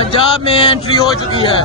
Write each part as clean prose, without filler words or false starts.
पंजाब में एंट्री हो चुकी है।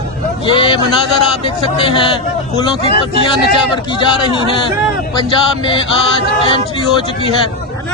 ये मनाजर आप देख सकते हैं, फूलों की पत्तियां निछावर की जा रही हैं। पंजाब में आज एंट्री हो चुकी है।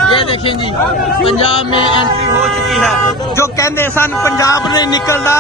ये देखें जी, पंजाब में एंट्री हो चुकी है। जो कहते सन पंजाब ने निकलना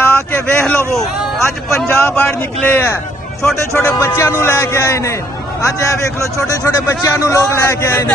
आके वेख लो, वो अज पंजाब बाहर निकले है। छोटे छोटे बच्चों नू लैके आए ने। अज है वेख लो, छोटे छोटे बच्चों नू लोग लैके आए ने।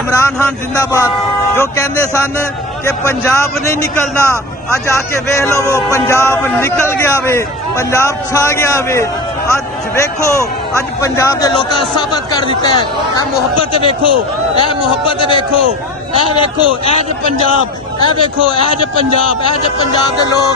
इमरान खान जिंदाबाद। जो कहते सन कि पंजाब नहीं निकलना, अज आके वेख लो, वो पंजाब निकल गया वे, पंजाब छा गया वे। अज वेखो, अज पंजाब के लोगों ने साबित कर दिता है। ए मुहब्बत वेखो, ए मुहब्बत वेखो, ए वेखो, एज पंजाब, ए वेखो, एज पंजाब, एज पंजाब के लोग,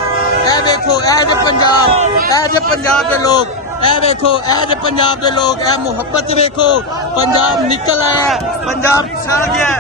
ए वेखो, एज पंजाब, एज पंजाब के लोग, ए वेखो, एज पंजाब के लोग, ए मुहब्बत वेखो, पंजाब निकल आया, पंजाब छा गया।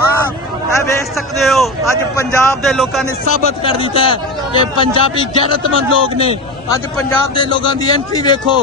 आप देख सकते हो, अज पंजाब के लोगों ने साबित कर दिता है कि पंजाबी गैरतमंद लोग ने। अज पंजाब के लोगों की एंट्री वेखो,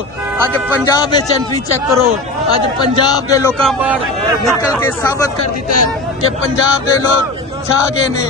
अज पंजाब में एंट्री चेक करो। अज पंजाब के लोगों पर निकल के साबित कर दिता है कि पंजाब के लोग छा गए ने।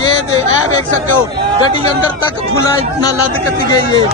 ये देख सकते हो, गड्डी अंदर तक फुला इतना लद कती गई है।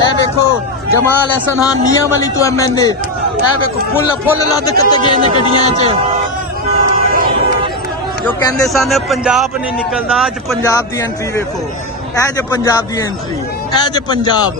ए देखो, जमाल एहसन खान मियां वाली तो MNA, ए देखो फुल फुल लद कते गए ने गड्डियां च। जो कहते सन पंजाब नहीं निकलना, अज पंजाब की एंट्री वेखो, एज पंजाब की एंट्री, एज पंजाब।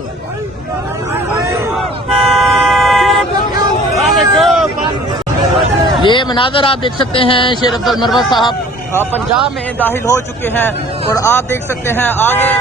ये मनाजर आप देख सकते हैं, शेर अब्दुल मरवत साहब पंजाब में दाखिल हो चुके हैं। और आप देख सकते हैं आगे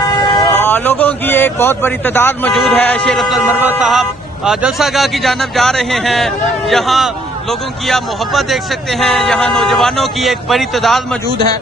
लोगों की एक बहुत बड़ी तादाद मौजूद है। शेर अब्दुल मरवत साहब जलसागाह की जानब जा रहे हैं। यहाँ लोगों की आप मोहब्बत देख सकते हैं। यहाँ नौजवानों की एक बड़ी तादाद मौजूद है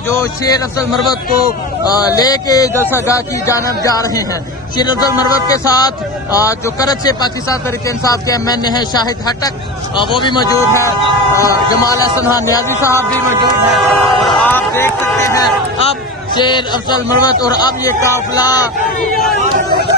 जो शेर अफजल मरवत को लेके जलसागाह की जानब जा रहे हैं। शेर अफजल मरवत के साथ जो करत से पाकिस्तान तहरीक इंसाफ के MNA हैं शाहिद हटक, वो भी मौजूद है। जमाल एहसन खान नियाजी साहब भी मौजूद हैं। और आप देख सकते हैं अब शेर अफजल मरवत और अब ये काफिला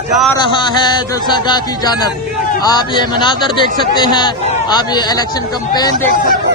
जा रहा है जलसागाह की जानब। आप ये मनाजर देख सकते हैं, आप ये इलेक्शन कैंपेन देख सकते हैं।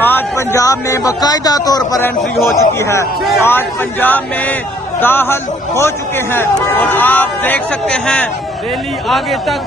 आज पंजाब में बाकायदा तौर पर एंट्री हो चुकी है। आज पंजाब में दाखिल हो चुके हैं। और आप देख सकते हैं रैली आगे तक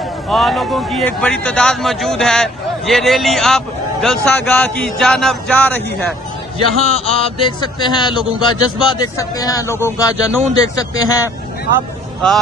लोगों की एक बड़ी तादाद मौजूद है। ये रैली अब जलसागाह की जानब जा रही है। यहाँ आप देख सकते हैं लोगों का जज्बा देख सकते हैं, लोगों का जुनून देख सकते हैं। अब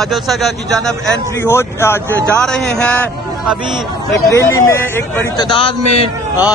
जलसागाह की जानब एंट्री हो जा रहे हैं। अभी एक रैली में एक बड़ी तादाद में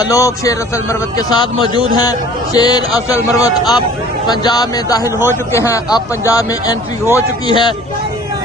लोग शेर अफजल मरवत के साथ मौजूद हैं। शेर अफजल मरवत अब पंजाब में दाखिल हो चुके हैं, अब पंजाब में एंट्री हो चुकी है।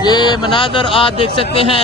ये मनाजर आप देख सकते हैं।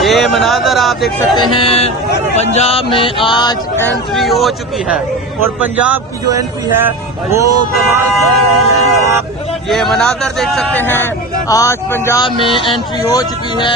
ये मनाजर आप देख सकते हैं, पंजाब में आज एंट्री हो चुकी है। और पंजाब की जो एंट्री है वो कमाल है। आप ये मनाजर देख सकते हैं, आज पंजाब में एंट्री हो चुकी है।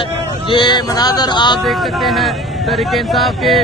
ये मनाजर आप देख सकते हैं, तहरीक इंसाफ के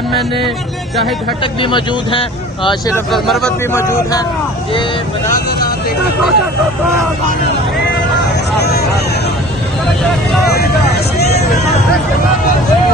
MNA शाहिद हटक भी मौजूद हैं, शेर अफजल मरवत भी मौजूद हैं। ये मनाजर आप देख सकते हैं।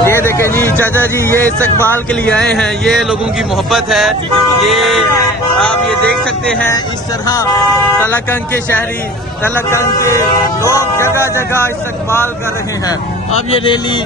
ये देखें जी चाचा जी, ये इस्तकबाल के लिए आए हैं। ये लोगों की मोहब्बत है। ये आप ये देख सकते हैं, इस तरह तलकंग के शहरी, तलकंग के लोग जगह जगह इस्तकबाल कर रहे हैं। अब ये रैली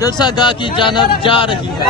जलसागाह की जानब जा रही है।